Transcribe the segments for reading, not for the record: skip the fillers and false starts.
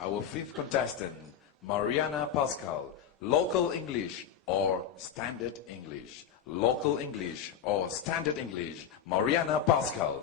Our fifth contestant, Mariana Pascal, local English or standard English? Local English or standard English? Mariana Pascal.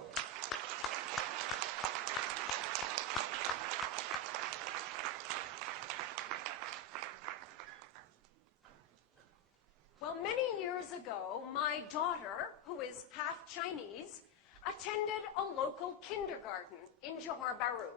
Well, many years ago, my daughter, who is half Chinese, attended a local kindergarten in Johor Bahru.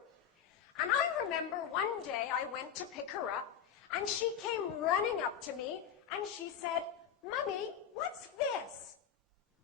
And I remember one day I went to pick her up, and she came running up to me, and she said, "Mommy, what's this?"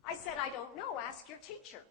I said, "I don't know, ask your teacher."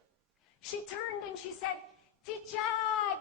She turned and she said, "Teacher,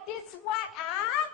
this what, ah?"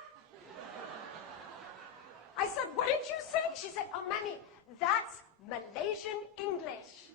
I said, "What did you say?" She said, "Oh, Mommy, that's Malaysian English."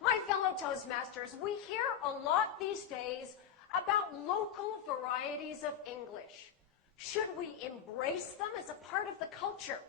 My fellow Toastmasters, we hear a lot these days about local varieties of English. Should we embrace them as a part of the culture?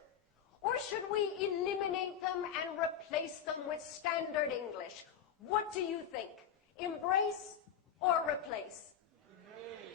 Or should we eliminate them and replace them with standard English? What do you think? Embrace or replace?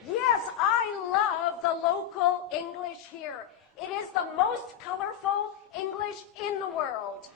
Yes, I love the local English here. It is the most colorful English in the world.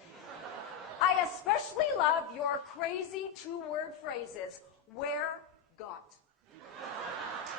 I especially love your crazy two-word phrases. Where, got.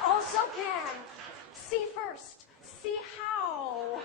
Also can. See first. See how.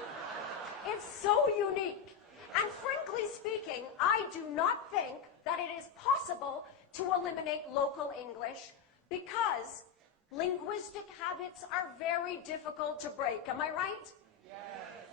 It's so unique. And frankly speaking, I do not think that it is possible to eliminate local English because linguistic habits are very difficult to break. Am I right? Yes.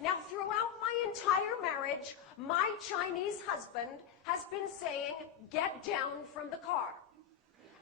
Now, throughout my entire marriage, my Chinese husband has been saying, "Get down from the car."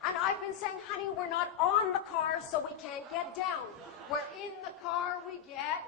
And I've been saying, "Honey, we're not on the car, so we can't get down. We're in the car, we get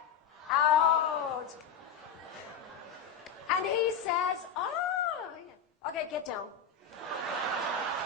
out." And he says, "Oh, yeah. Okay, get down."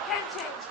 Can't change.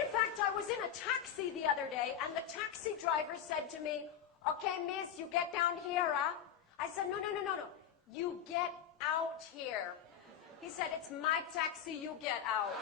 In fact, I was in a taxi the other day, and the taxi driver said to me, "Okay, miss, you get down here, huh?" I said, No. You get out here." He said, "It's my taxi, you get out."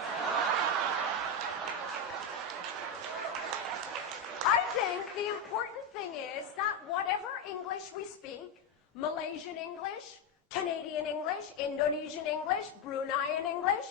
I think the important thing is that whatever English we speak, Malaysian English, Canadian English, Indonesian English, Bruneian English,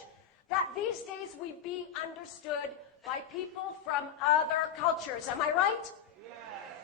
that these days we be understood by people from other cultures. Am I right? Yes.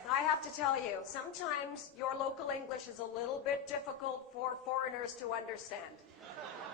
I have to tell you, sometimes your local English is a little bit difficult for foreigners to understand.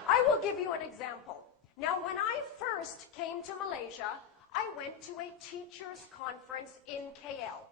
I will give you an example. Now, when I first came to Malaysia, I went to a teachers' conference in KL.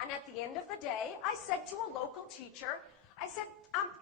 And at the end of the day, I said to a local teacher, I said,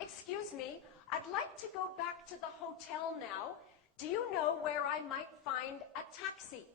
"Excuse me, I'd like to go back to the hotel now. Do you know where I might find a taxi?"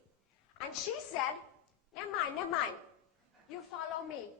And she said, never mind. You follow me."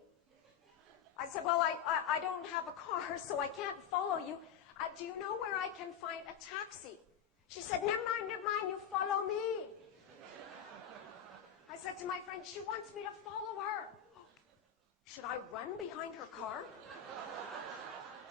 I said, "Well, I don't have a car, so I can't follow you. Do you know where I can find a taxi?" She said, never mind, you follow me." I said to my friend, "She wants me to follow her. Should I run behind her car?"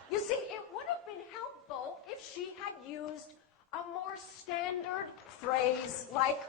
You see, it would have been helpful if she had used a more standard phrase like,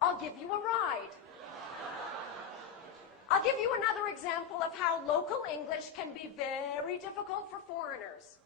"I'll give you a ride." I'll give you another example of how local English can be very difficult for foreigners.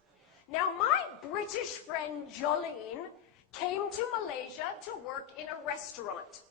Now, my British friend Jolene came to Malaysia to work in a restaurant.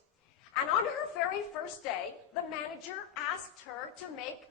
And on her very first day, the manager asked her to make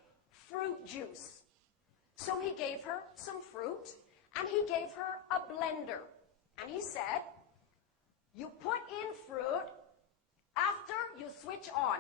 fruit juice. So he gave her some fruit, and he gave her a blender. And he said, "You put in fruit after you switch on."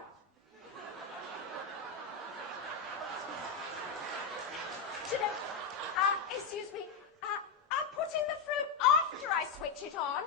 Excuse me, I'm putting the fruit after I switch it on.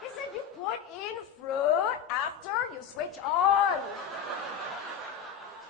He said, "You put in fruit after you switch on."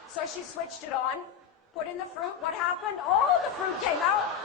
So she switched it on, put in the fruit. What happened? All the fruit came out.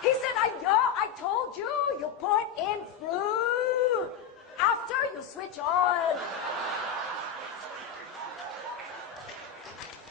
He said, I told you, you put in fruit after you switch on.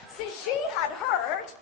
See, she had heard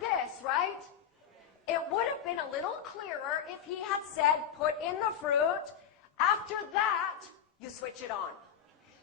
this, right? It would have been a little clearer if he had said, "Put in the fruit. After that, you switch it on."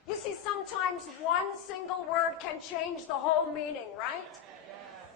You see, sometimes one single word can change the whole meaning, right?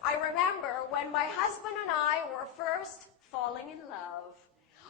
I remember when my husband and I were first falling in love.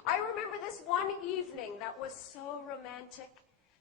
I remember this one evening that was so romantic.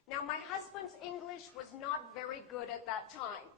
Now, my husband's English was not very good at that time.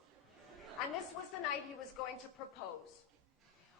And this was the night he was going to propose.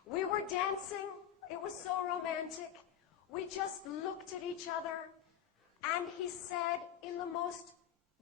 We were dancing. It was so romantic. We just looked at each other. And he said in the most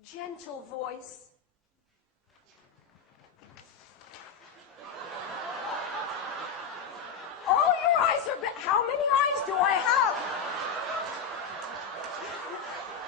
gentle voice, "All your eyes are big. How many eyes do I have?"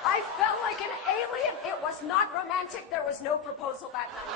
I felt like an alien. It was not romantic. There was no proposal that night.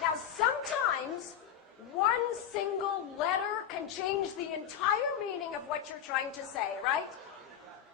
Now, sometimes one single letter can change the entire meaning of what you're trying to say, right?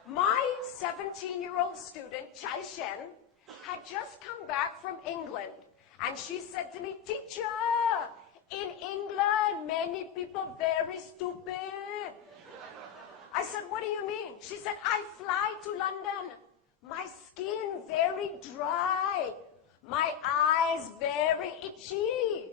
My 17-year-old student, Chai Shen, had just come back from England. And she said to me, "Teacher, in England, many people very stupid." I said, "What do you mean?" She said, "I fly to London. My skin very dry. My eyes very itchy.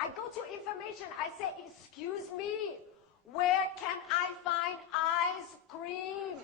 I go to information. I say, 'Excuse me, where can I find ice cream?'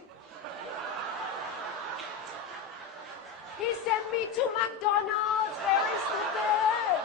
He sent me to McDonald's. Very stupid."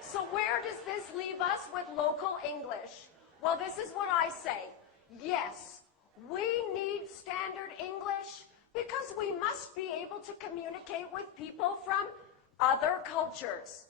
So where does this leave us with local English? Well, this is what I say. Yes, we need standard English because we must be able to communicate with people from other cultures.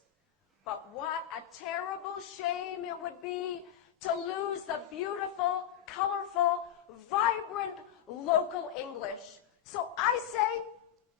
But what a terrible shame it would be to lose the beautiful, colorful, vibrant local English. So I say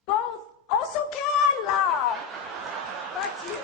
both also can love. Back to you.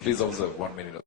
Please observe 1 minute.